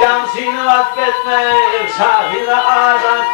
Yansını vakfetme şahine adet.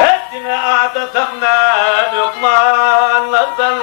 Etme adetemden yokmanlardan.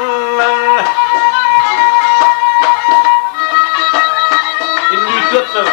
İndi tuttum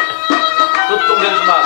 gözüme.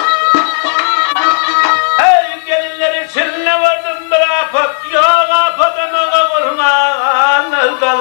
Ey gelinler için ne vardım bir afet, yok afetten oğa vurmanlardan.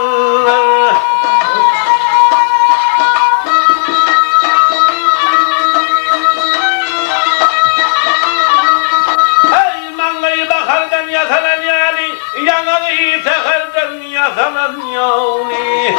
Ey mangayı bakardan yasanan yani, yanayı tekerden yasanan yani.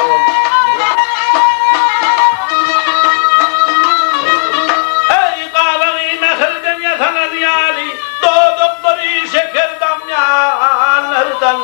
Şeker damyalardan.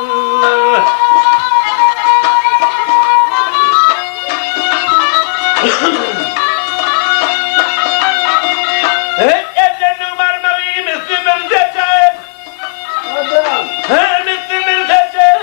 Ellerinin parmağı Müslüm'ün seçer. Müslüm'ün seçer.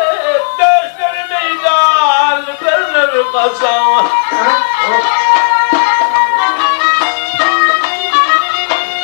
Döşleri meydan, belleri kazan.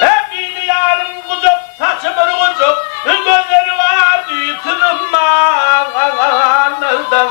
Hepini yarım kucuk, saçı bir kucuk. Gözleri vardı tırmanlardan.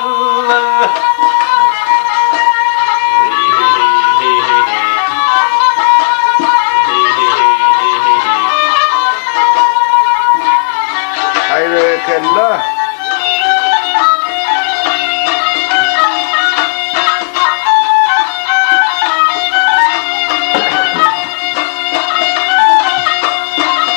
Hayır kella.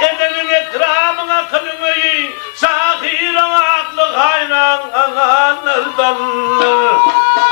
Edenin ekramına kılmayı, şahiran aklı hayran ağanlardan.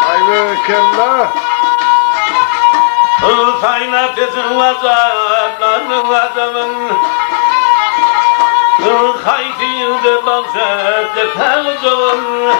Hayır kella. Kaynat esin vazaplarının adamın. Hayti yıldır bahşette kalacağım.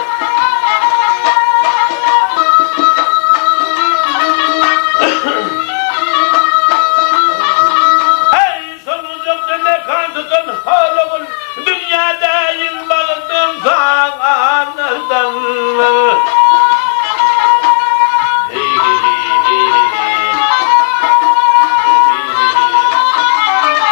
Dünyadayım bağırdım sağanlardan.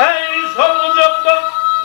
Ey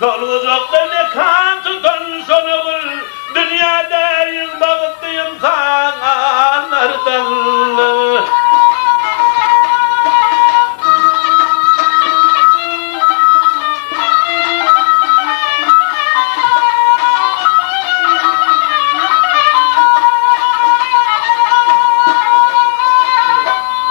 solucukta ne kan tutan soluğun, dünyadayım bağırdım sağanlardan.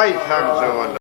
Ay tam zavallı.